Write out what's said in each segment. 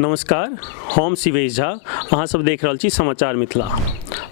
नमस्कार, हम शिवेश झा। अहाँ सब देख रहल छी समाचार मिथिला।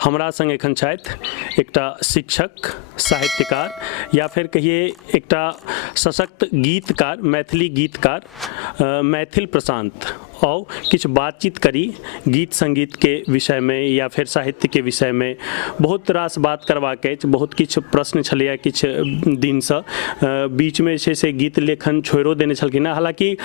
हमरा संग एखन छथि एकटा शिक्षक, साहित्यकार या फिर कहिए एकटा सशक्त गीतकार, मैथिली गीतकार मैथिल प्रशांत। और किछु बातचीत करी गीत संगीत के विषय में या फिर साहित्य के विषय में। बहुत रास बात करबाक अछि, बहुत किछु प्रश्न छलैया किछु दिनसँ। बीच में से गीत लेखन छोड़ो देने छलखिन। हालांकि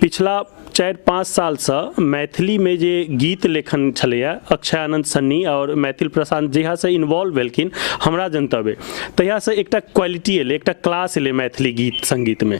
पिछला 4-5 सालसँ मैथिली में जे गीत लेखन छलैया अक्षय आनंद सन्नी और मैथिल प्रशांत जहियासँ इन्वॉल्व भेलखिन हमरा जनतव्य तहियासँ एकटा क्वालिटी एलै, एकटा क्लास एलै मैथिली गीत संगीत में।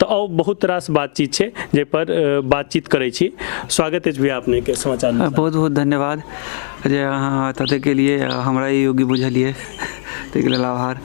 तो और बहुत रास बातचीत छै जाहि पर बातचीत करै छी। स्वागत अछि भैया अपने के समाचार में। बहुत बहुत धन्यवाद जे अहाँ तते के लिए हमरा ई योग्य बुझलिए ताहिके लेल आभार।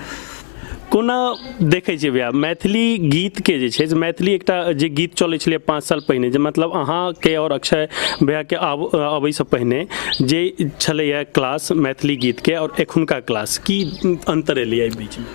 कोना देखै छियै भैया मैथिली गीत के जे छै, मैथिली एकटा जे गीत चलै छलै 5 साल पहिने, जे मतलब अहाँके और अक्षय भैया के अबैसँ पहिने जे छलैया क्लास मैथिली गीत के और एखुनका क्लास, की अंतर एलै एहि बीच में?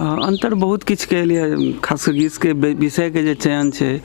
अंतर बहुत किछु के लिए, खास कर गीत के विषय के जे चयन छै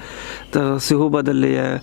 तऽ सेहो बदललैए।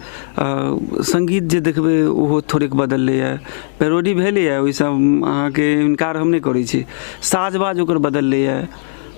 संगीत जे देखबै ओहो थोड़ेक बदललैए। पैरोडी भेलैए, ओहिसँ अहाँके इनकार हम नहि करै छी। साजबाज ओकर बदललैए,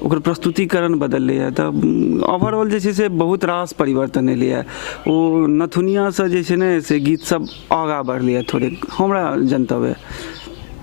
ओकर प्रस्तुतिकरण बदललैए। तऽ ओवरऑल जे छै से बहुत रास परिवर्तन एलैए। ओ नथुनियासँ जे छै ने से गीत सब आगाँ बढ़लैए थोड़ेक, हमरा जनतव्य।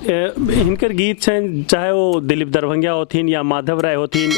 हिनकर गीत छनि, चाहे वो दिलीप दरभंगिया होथिन या माधव राय होथिन,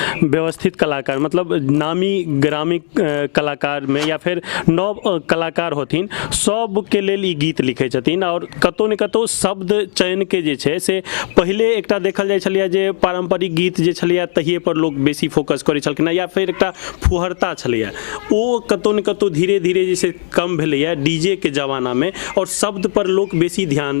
व्यवस्थित कलाकार, मतलब नामी ग्रामी कलाकार में या फिर नव कलाकार होथिन, सबके लेल ई गीत लिखै छथिन। और कतौ ने कतौ शब्द चयन के जे छै से पहिले एकटा देखल जाइ छलैया जे पारंपरिक गीत जे छलैया तहिए पर लोग बेसी फोकस करै छलखिन या फिर एकटा फुहरता छलैया, ओ कतौ ने कतौ धीरे धीरे जे छै कम भेलैया डीजे के जमाना में, और शब्द पर लोग बेसी ध्यान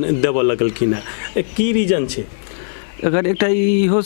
देबऽ लगलखिन है। की रीजन छै? अगर एकटा इहो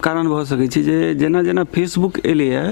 कारण भऽ सकै छै जे जेना जेना फेसबुक एलैए,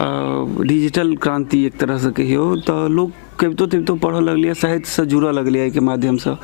डिजिटल क्रांति एक तरहसँ कहियौ, तऽ लोग कवितो तवितो पढ़ऽ लगलिए, साहित्यसँ जुड़ऽ लगलिए एहिके माध्यमसँ।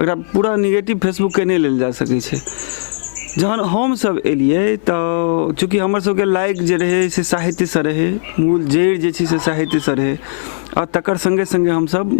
एकरा पूरा निगेटिव फेसबुकके नहि लेल जा सकै छै। जहन हमसब एलिए तऽ चूँकि हमर सबके लाइक जे रहै से साहित्यसँ रहै, मूल जड़ि जे छै से साहित्यसँ रहै, आ तकर सङ्गे सङ्गे हमसब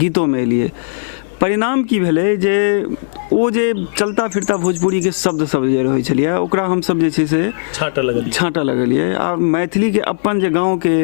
गीतोमे एलिए। परिणाम की भेलै जे ओ जे चलता फिरता भोजपुरीके शब्द सब जे रहै छलिए ओकरा हमसब जे छै से छाँटऽ लगलिए। आ मैथिलीके अपन जे गाँवके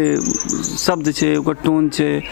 शब्द छै, ओकर टोन छै,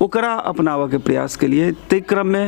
ओकरा अपनाबऽके प्रयास केलिए। ताहि क्रममे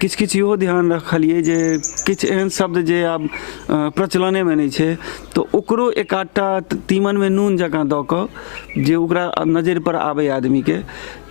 किछु किछु इहो ध्यान रखलिए जे किछु एहन शब्द जे आब प्रचलनेमे नहि छै तऽ ओकरो एक आधटा तीमनमे नून जकाँ दऽ कऽ जे ओकरा नजरि पर आबै आदमीके,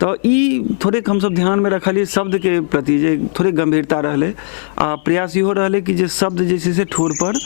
तऽ ई थोड़ेक हमसब ध्यानमे रखलिए शब्दके प्रति, जे थोड़े गंभीरता रहलै। आ प्रयास इहो रहलै कि जे शब्द जे छै से ठोर पर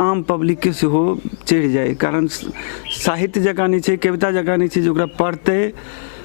आम पब्लिकके सेहो चढ़ि जाए। कारण साहित्य जकाँ नहि छै, कविता जकाँ नहीं छै जे ओकरा पढ़तै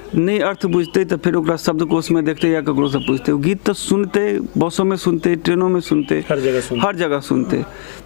नहीं अर्थ बुझतै तऽ फिर ओकरा शब्दकोश में देखतै या ककरोसँ पूछतै। ओ गीत तऽ सुनतै, बसों में सुनतै, ट्रेनों में सुनतै, हर जगह सुनतै।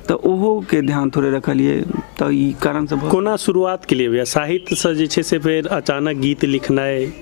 तऽ ओहोके ध्यान थोड़े रखलिए। तऽ ई कारणसँ कोना शुरुआत के लिए भैया साहित्यसँ जे छै से फिर अचानक गीत लिखनाइ?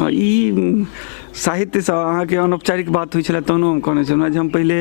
ई साहित्यसँ अहाँके अनौपचारिक बात होइ छलै तहनो हम कहने छलहुँ जे हम पहिले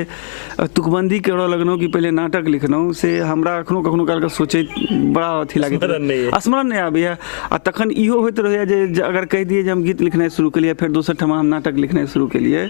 तुकबंदी करऽ लगलहुँ कि पहिले नाटक लिखलहुँ, से हमरा एखनो कखनो कालके सोचैत बड़ा अथी लागैत, स्मरण नहि आबैए। आ तखन इहो होइत रहैए जे अगर कहि दिए जे हम गीत लिखनाइ शुरू केलिए, फेर दोसर ठमा हम नाटक लिखनाइ शुरू केलिए,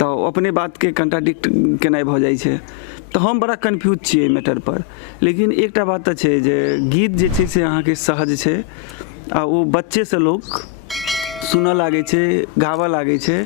तऽ अपने बातके कंट्राडिक्ट केनाइ भऽ जाइ छै। तऽ हम बड़ा कन्फ्यूज छियै एहि मैटर पर। लेकिन एकटा बात तऽ छै जे गीत जे छै से अहाँके सहज छै, आ ओ बच्चेसँ लोक सुनऽ लागै छै, गाबऽ लागै छै,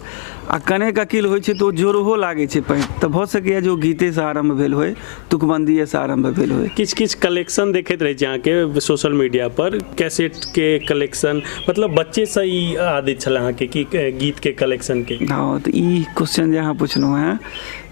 आ कनेक अकिल होइ छै तऽ ओ जोरहो लागै छै। तऽ भऽ सकैए जे ओ गीतेसँ आरम्भ भेल होय, तुकबंदिएसँ आरम्भ भेल होय। किछु किछु कलेक्शन देखैत रहै छी अहाँके सोशल मीडिया पर, कैसेटके कलेक्शन, मतलब बच्चेसँ ई आदत छलै अहाँके कि गीतके कलेक्शनके? हाँ, तऽ ई क्वेश्चन जे अहाँ पुछलहुँ हैं,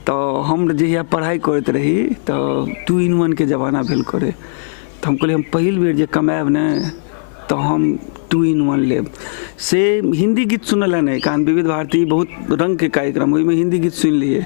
तऽ हम जहिया पढ़ाई करैत रही तऽ 2 in 1 के जमाना भेल करे। तऽ हम कहलिए हम पहिल बेर जे कमाएब ने तऽ हम 2 in 1 लेब। से हिंदी गीत सुनल नहीं, कारण विविध भारती बहुत रंग के कार्यक्रम, ओहिमे हिंदी गीत सुनि लिए।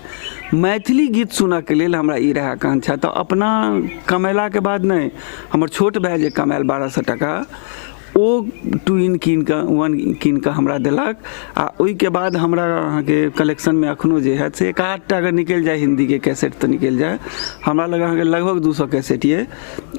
मैथिली गीत सुनऽके लेल हमरा ई रहै आकांक्षा। तऽ अपना कमेलाके बाद नहीं, हमर छोट भाई जे कमायल 1200 टका, ओ 2 in 1 कीन कऽ हमरा देलक। आ ओहिके बाद हमरा अहाँके कलेक्शनमे एखनो जे है से 1-8टा अगर निकलि जाए हिंदीके कैसेट तऽ निकलि जाए। हमरा लग अहाँके लगभग 200 कैसेट ये,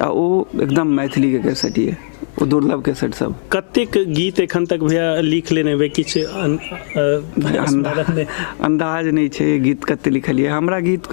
आ ओ एकदम मैथिलीके कैसेट ये। ओ दुर्लभ कैसेट सब। कतेक गीत एखन तक भैया लिख लेने वे किछु अंदाज नहीं छै गीत कते लिखलिए। हमरा गीत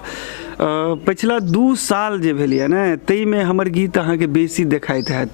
पिछला 2 साल जे भेलिए ने ताहिमे हमर गीत अहाँके बेसी देखाइत हैत,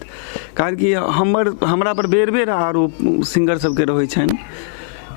कारण कि हमरा पर बेर बेर आरोप सिंगर सबके रहै छनि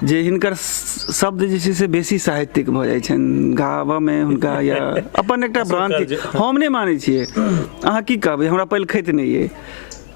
जे हिनकर शब्द जे छै से बेसी साहित्यिक भऽ जाइ छनि गाबऽमे हुनका, या अपन एकटा भ्रांति हम नहि मानै छियै। अहाँ की कहबै हमरा पलखैत नहि अइ,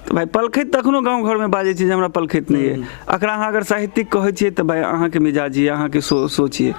तऽ भाई पलखैत तखनो गाँव घरमे बाजै छियै जे हमरा पलखैत नहि अइ। एकरा अहाँ अगर साहित्यिक कहै छियै तऽ भाई अहाँके मिजाजी अहाँके सोचिए।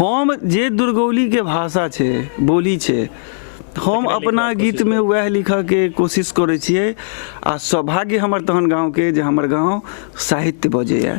हम जे दुर्गौलीके भाषा छै बोली छै हम अपना गीतमे वएह लिखऽके कोशिश करै छियै, आ सौभाग्य हमर तहन गाँवके जे हमर गाँव साहित्य बजैए,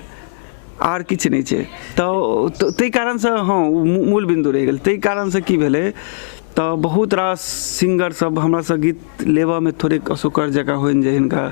आर किछु नहि छै। तऽ ताहि कारणसँ हँ मूल बिन्दु रहि गेल। ताहि कारणसँ की भेलै तऽ बहुत रास सिंगर सब हमरासँ गीत लेबऽमे थोड़े असोकर जकाँ होइनि जे हिनका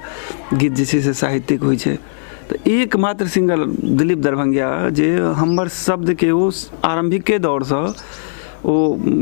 गीत जे छै से साहित्यिक होइ छै। तऽ एकमात्र सिंगर दिलीप दरभंगिया जे हमर शब्दके ओ आरम्भिके दौरसँ ओ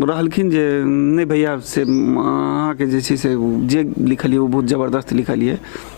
रहलखिन जे नहि भैया से अहाँके जे छै से जे लिखलिए ओ बहुत जबरदस्त लिखलिए,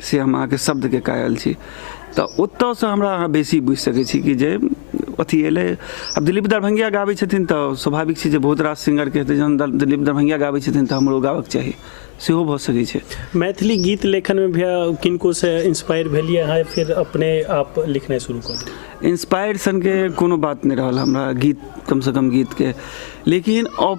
से हम अहाँके शब्दके कायल छी। तऽ ओतऽसँ हमरा अहाँ बेसी बुझि सकै छी कि जे अथी एलै। अब दिलीप दरभंगिया गाबै छथिन तऽ स्वाभाविक छै जे बहुत रास सिंगरके हेतै जहन दिलीप दरभंगिया गाबै छथिन तऽ हमरो गाबऽके चाही, सेहो भऽ सकै छै। मैथिली गीत लेखनमे भैया किनको से इंस्पायर भेलिए अहाँ, फिर अपने आप लिखनाइ शुरू कऽ दियौ? इंस्पायर सनके कोनो बात नहि रहल हमरा गीत, कमसँ कम गीतके, लेकिन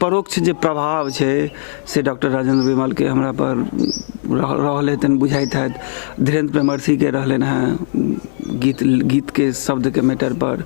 परोक्ष जे प्रभाव छै से डॉक्टर राजेंद्र विमलके हमरा पर रहल हेतनि, बुझाइत हैत। धीरेन्द्र प्रेमर्षिके रहलनि हैं गीतके शब्दके मैटर पर।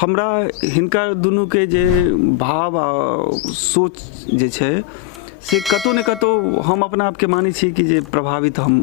हमरा हिनका दुनूके जे भाव आ सोच जे छै से कतौ ने कतौ हम अपना आपके मानै छियै कि जे प्रभावित हम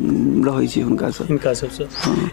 रहै छी हिनका सबसँ।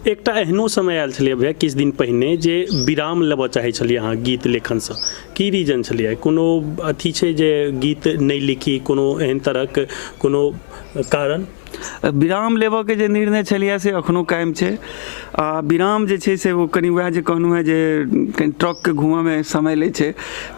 एकटा एहनो समय आयल छलै भैया किछु दिन पहिने जे विराम लेबऽ चाहै छलियै अहाँ गीत लेखनसँ, की रीजन छलियै? कोनो अथी छै जे गीत नहि लिखी, कोनो एहन तरहक कोनो कारण? विराम लेबऽके जे निर्णय छलियै से एखनो कायम छै। आ विराम जे छै से ओ कनि वएह जे कहलहुँ हैं जे कनि ट्रकके घुमऽमे समय लै छै,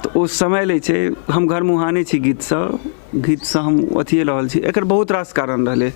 तऽ ओ समय लै छै। हम घर मुहाने छी गीतसँ हम अथिए रहल छी। एकर बहुत रास कारण रहलै।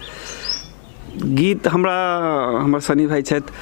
गीत हमर सनी भाई छथि,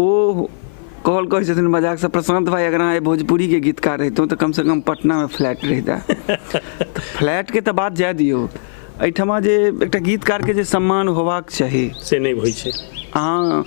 ओ कहै छथिन मजाकसँ, प्रशांत भाई अगर अहाँ भोजपुरीके गीतकार रहितहुँ तऽ कमसँ कम पटनामे फ्लैट रहितै। तऽ फ्लैटके तऽ बात जाय दियौ, एहिठमा जे एकटा गीतकारके जे सम्मान होबाक चाही से नहि होइ छै। अहाँ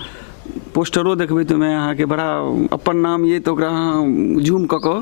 पोस्टरो देखबै तऽ ओहिमे अहाँके बड़ा अपन नाम ये तऽ ओकरा अहाँ जूम कऽ कऽ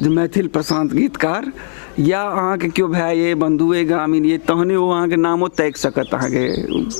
जे मैथिल प्रशांत गीतकार, या अहाँके केओ भाय ये बंधु ये ग्रामीण ये, तहने ओ अहाँके नामो ताकि सकत अहाँके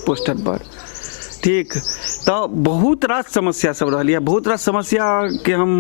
पोस्टर पर। ठीक, तऽ बहुत रास समस्या सब रहल यऽ। बहुत रास समस्याके हम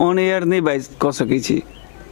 ऑन एयर नहि बाजि कऽ सकै छी।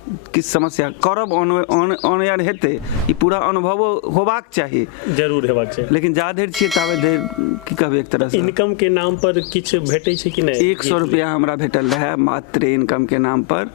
किछु समस्या करब ऑन एयर हेतै, ई पूरा अनुभव होबाक चाही, जरूर हेबाक चाही। लेकिन जा धरि छियै ताबे धरि की कहबै, एक तरहसँ इनकम के नाम पर किछु भेटै छै कि नहि? 100 रुपया हमरा भेटल रहै मात्र इनकम के नाम पर।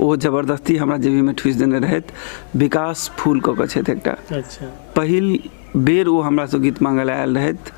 ओ जबरदस्ती हमरा जेबीमे ठूसि देने रहथि। विकास फूल कऽ कऽ छथि एकटा, अच्छा, पहिल बेर ओ हमरासँ गीत मांगय लए आयल रहथि।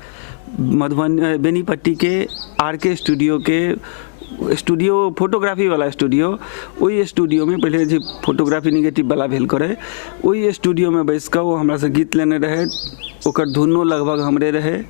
मधुबनी बेनीपट्टीके RK स्टूडियोके स्टूडियो, फोटोग्राफी वाला स्टूडियो, ओहि स्टूडियोमे पहिले जे फोटोग्राफी निगेटिव वाला भेल करे, ओहि स्टूडियोमे बैस कऽ ओ हमरासँ गीत लेने रहै। ओकर धुनो लगभग हमरे रहै,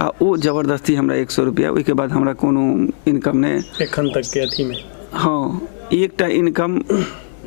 आ ओ जबरदस्ती हमरा 100 रुपया। ओहिके बाद हमरा कोनो इनकम नहि एखन तक के अथीमे। हाँ, एकटा इनकम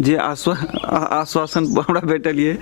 जे आश्वासन हमरा भेटल ये,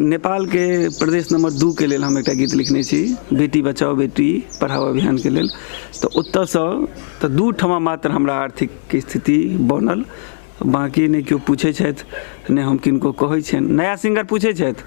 नेपालके प्रदेश नंबर 2 के लेल हम एकटा गीत लिखने छी, बेटी बचाओ बेटी पढ़ाओ अभियानके लेल। तऽ ओतऽसँ तऽ 2 ठमा मात्र हमरा आर्थिक स्थिति बनल, बाँकी नहि केओ पूछै छथि, नहि हम किनको कहै छियनि। नया सिंगर पूछै छथि,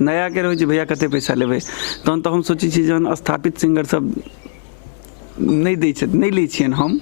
नयाके रहै छै भैया कतेक पैसा लेबै, तहन तऽ हम सोचै छी जहन स्थापित सिंगर सब नहि दै छथि, नहि लै छियनि हम,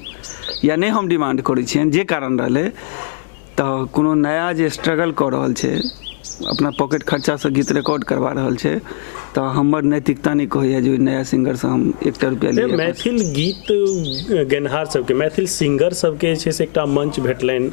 या नहि हम डिमांड करै छियनि, जे कारण रहलै। तऽ कोनो नया जे स्ट्रगल कऽ रहल छै, अपना पॉकेट खर्चासँ गीत रिकॉर्ड करवा रहल छै, तऽ हमर नैतिकता नहि कहैया जे नया सिंगरसँ हम 1 रुपया लिअ। मैथिल गीत गेनहार सबके, मैथिल सिंगर सबके जे छै से एकटा मंच भेटलनि।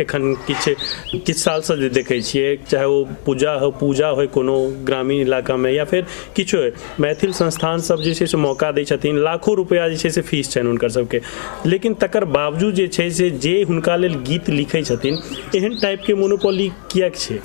एखन किछु सालसँ जे देखै छियै, चाहे ओ पूजा होइ कोनो ग्रामीण इलाकामे, या फिर किछु होइ, मैथिल संस्थान सब जे छै से मौका दै छथिन। लाखों रुपैआ जे छै से फीस छनि हुनकर सबके, लेकिन तकर बावजूद जे छै से जे हुनका लेल गीत लिखै छथिन, एहन टाइपके मोनोपोली किएक छै?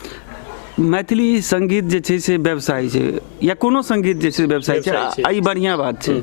मैथिली संगीत जे छै से व्यवसाय छै, या कोनो संगीत जे छै व्यवसाय छै, आ ई बढ़िया बात छै।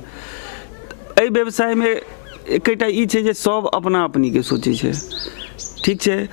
एहि व्यवसायमे एकटा ई छै जे सब अपना अपनीके सोचै छै, ठीक छै।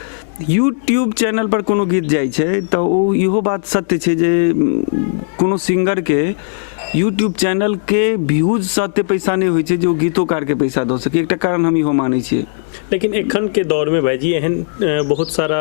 यूट्यूब चैनल पर कोनो गीत जाइ छै तऽ ओ इहो बात सत्य छै जे कोनो सिंगरके यूट्यूब चैनल के व्यूज से एते पैसा नहीं होइ छै जे ओ गीतोकार के पैसा दऽ सके, एकटा कारण हम इहो मानै छियै। लेकिन एखन के दौर में भाईजी एहन बहुत सारा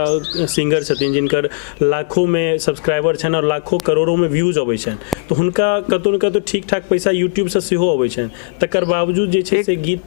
सिंगर छथिन जिनकर लाखों में सब्सक्राइबर छनि और लाखों करोड़ों में व्यूज अबै छनि, तो हुनका कतौ न कतौ ठीक ठाक पैसा यूट्यूब से सेहो अबै छनि, तकर बावजूद जे छै से गीत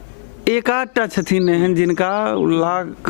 एक आधटा छथिन एहन जिनका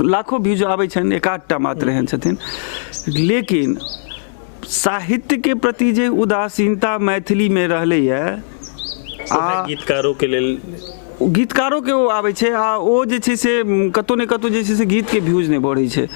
लाखों व्यूज आबै छनि, एक आधटा मात्र एहन छथिन। लेकिन साहित्य के प्रति जे उदासीनता मैथिली में रहलैए, आ गीतकारों के लेल गीतकारों के ओ आबै छै, आ ओ जे छै से कतौ ने कतौ जे छै से गीत के व्यूज नहीं बढ़ै छै।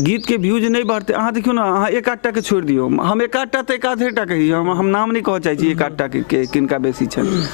गीत के व्यूज नहीं बढ़ते, अहाँ देखियो ना, अहाँ एक आधटा के छोड़ दियो, हम एक आधटा तो एक आधेटा कही, हम नाम नहीं कह चाहै छी एक आधटा के किनका बेसी छनि।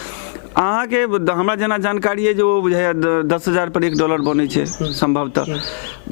अहाँ के हमरा जना जानकारी है जो बुझाइए 10,000 पर $1 बनै छै संभवतः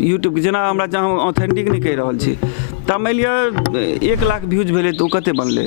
यूट्यूब के, जेना हमरा जहाँ ऑथेंटिक नहीं कहि रहल छी, तऽ मानि लिअ 1 लाख व्यूज भेलै तऽ ओ कते बनलै,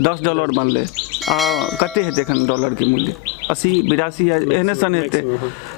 $10 बनलै, आ कते हेतै एखन डॉलर के मूल्य 80-82 एहने सन हेतै,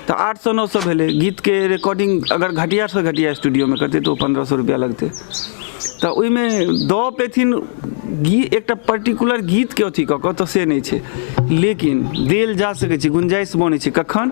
तऽ 800-900 भेलै। गीत के रिकॉर्डिंग अगर घटिया से घटिया स्टूडियो में करतै तऽ 1,500 रुपया लगतै, तऽ ओहिमे दऽ पेथिन एकटा पर्टिकुलर गीत के अथी कऽ कऽ, तऽ से नहीं छै। लेकिन देल जा सकै छै, गुंजाइश बनै छै कखन,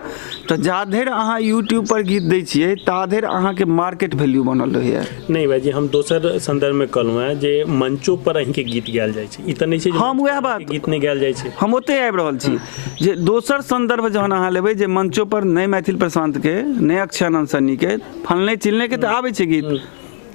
तऽ जाधरि अहाँ यूट्यूब पर गीत दै छियै ताधरि अहाँके मार्केट वैल्यू बनल रहैए। नहीं भाईजी, हम दोसर संदर्भ में कहलहुँ हैं जे मंचो पर अहीं के गीत गायल जाइ छै, ई तऽ नहीं छै जे हम वएह बात गीत नहीं गायल जाइ छै। हम ओते आबि रहल छी जे दोसर संदर्भ जहन अहाँ लेबै जे मंचो पर नहीं मैथिल प्रशांत के, नहीं अक्षय आनंद सन्नी के, फलने चिलने के तऽ आबै छै गीत,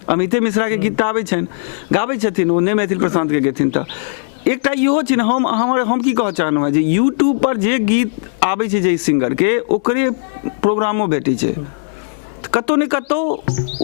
अमिते मिश्रा के गीत तऽ आबै छनि, गाबै छथिन, ओ नहीं मैथिल प्रशांत के गेथिन। तऽ एकटा इहो छै ने, हम की कहऽ चाहलहुँ हैं जे यूट्यूब पर जे गीत आबै छै जे सिंगर के, ओकरे प्रोग्रामो भेटै छै, कतौ ने कतौ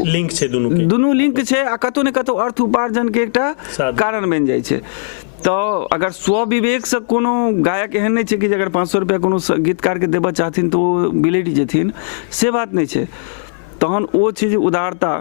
लिंक छै, दुनू लिंक छै, आ कतौ ने कतौ अर्थ उपार्जन के एकटा कारण बनि जाइ छै। तऽ अगर स्वविवेक से कोनो गायक एहन नहीं छै कि अगर 500 रुपया कोनो गीतकार के देबऽ चाहथिन तो ओ बिलेट जेथिन, से बात नहीं छै। तहन ओ छै जे उदारता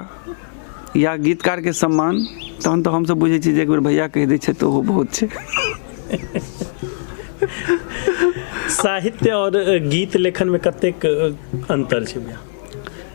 या गीतकार के सम्मान, तहन तो हम सब बुझे छी जे एक बेर भैया कह दै छै तो वो बहुत छै। साहित्य और गीत लेखन में कतेक अंतर छै भैया?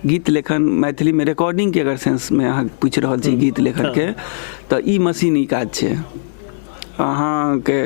गीत लेखन मैथिली में रिकॉर्डिंग के अगर सेंस में अहाँ पूछ रहल छी गीत लेखन के, तऽ ई मशीनी काज छै। अहाँ के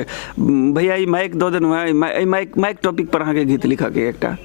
भैया ई माइक दऽ देलहुँ है, माइक टॉपिक पर अहाँ के गीत लिखऽ के एकटा,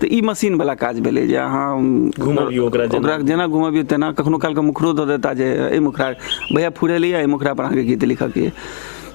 तऽ ई मशीन वाला काज भेलै जे अहाँ घुमबियो ओकरा जेना घुमबियो तेना, कखनो काल के मुखरो दऽ देता जे ए मुखरा भैया फुरेलिया, ए मुखरा पर अहाँ के गीत लिखऽ के,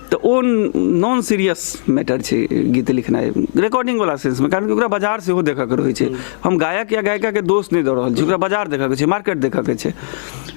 तऽ ओ नॉन सीरियस मैटर छै गीत लिखनाइ रिकॉर्डिंग वाला सेंस में, कारण कि ओकरा बाजार सेहो देखऽ के रहै छै। हम गायक या गायिका के दोष नहीं दऽ रहल छी, ओकरा बाजार देखऽ के छै, मार्केट देखऽ के छै।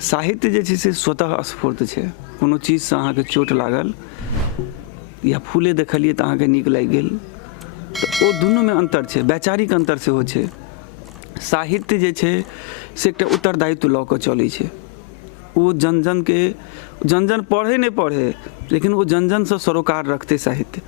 साहित्य जे छै से स्वतः स्फूर्त छै, कोनो चीज से अहाँके चोट लागल या फूले देखलिए तऽ अहाँके नीक लागि गेल, तऽ ओ दुनू में अंतर छै, वैचारिक अंतर सेहो छै। साहित्य जे छै से एकटा उत्तरदायित्व लऽ कऽ चलै छै, ओ जन पढ़े नहीं पढ़े, लेकिन वो जन से सरोकार रखते साहित्य,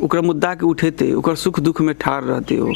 ओकरा मुद्दा के उठेते, ओकर सुख दुख में ठाढ़ रहते। ओ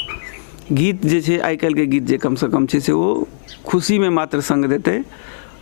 गीत जे छै आइ काल्हि के गीत जे कम से कम छै से ओ खुशी में मात्र संग देते,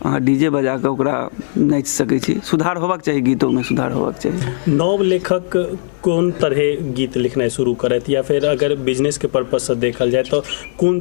अहाँ डीजे बजा कऽ ओकरा नाचि सकै छी। सुधार होबाक चाही, गीतों में सुधार होबाक चाही। नव लेखक कोन तरह गीत लिखनाइ शुरू करत, या फिर अगर बिजनेस के पर्पज से देखल जाए तो कोन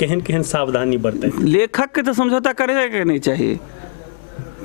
केहन सावधानी बरतै? लेखक के तो समझौता करे के नहीं चाहिए।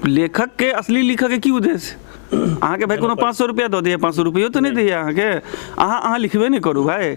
लेखक के असली लिखक के की उद्देश्य, अहाँ के भाई कोनो 500 रुपया दऽ दिए, 500 रुपयो तो नहीं दिए अहाँ के, अहाँ लिखबे नहीं करू भाई,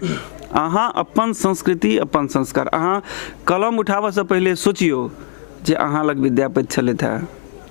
अहाँ अपन संस्कृति अपन संस्कार, अहाँ कलम उठाबऽ से पहले सोचियो जे अहाँ लग विद्यापति छलथि है,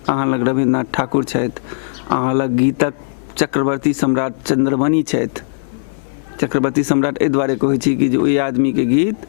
अहाँ लग रविन्द्रनाथ ठाकुर छथि, अहाँ लग गीतक चक्रवर्ती सम्राट चंद्रमणि छथि। चक्रवर्ती सम्राट एहि दुआरे कहै छी कि जे ओहि आदमी के गीत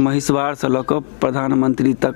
महिषवाड़ से लऽ कऽ प्रधानमंत्री तक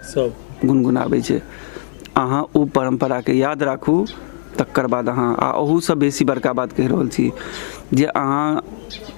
गुनगुनाबै छै। अहाँ ओ परंपरा के याद राखू, तकर बाद अहाँ आ ओहू से बेसी बड़का बात कहि रहल छी जे अहाँ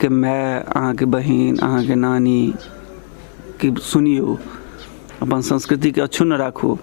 के माय, अहाँ के बहिन, अहाँ के नानी के सुनियो, अपन संस्कृति के अक्षुण्ण राखू।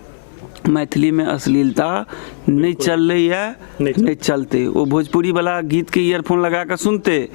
मैथिली में अश्लीलता नहीं चलैया, नहीं चलते। वो भोजपुरी वाला गीत के ईयरफोन लगा कर सुनते,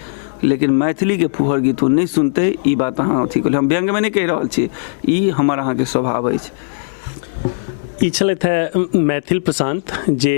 लेकिन मैथिली के फुहर गीत वो नहीं सुनते। ई बात अहाँ अथी कहलिए, हम व्यंग में नहीं कहि रहल छी, ई हमर अहाँ के स्वभाव अछि। ई छलथि है मैथिल प्रशांत जे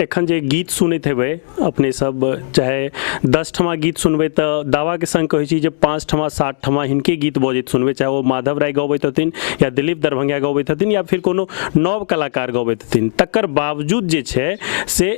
एखन जे गीत सुनैत हेबै अपने सब, चाहे 10 ठमा गीत सुनबै तऽ दावाके संग कहै छी जे 5 ठमा 7 ठमा हिनके गीत बजैत सुनबै, चाहे ओ माधव राय गबैत हथिन या दिलीप दरभंगिया गबैत हथिन या फिर कोनो नव कलाकार गबैत हथिन। तकर बावजूद जे छै से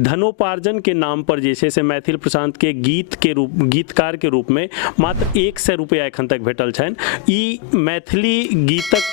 धनोपार्जन के नाम पर जे छै से मैथिल प्रशांत के गीतकार के रूप में मात्र 100 रुपया एखन तक भेटल छनि। ई मैथिली गीतक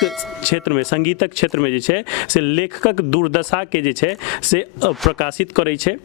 क्षेत्र में, संगीतक क्षेत्र में जे छै से लेखकक दुर्दशा के जे छै से प्रकाशित करै छै।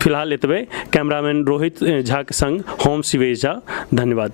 फिलहाल एतबे। कैमरामैन रोहित झा के संग हम शिवेश झा, धन्यवाद।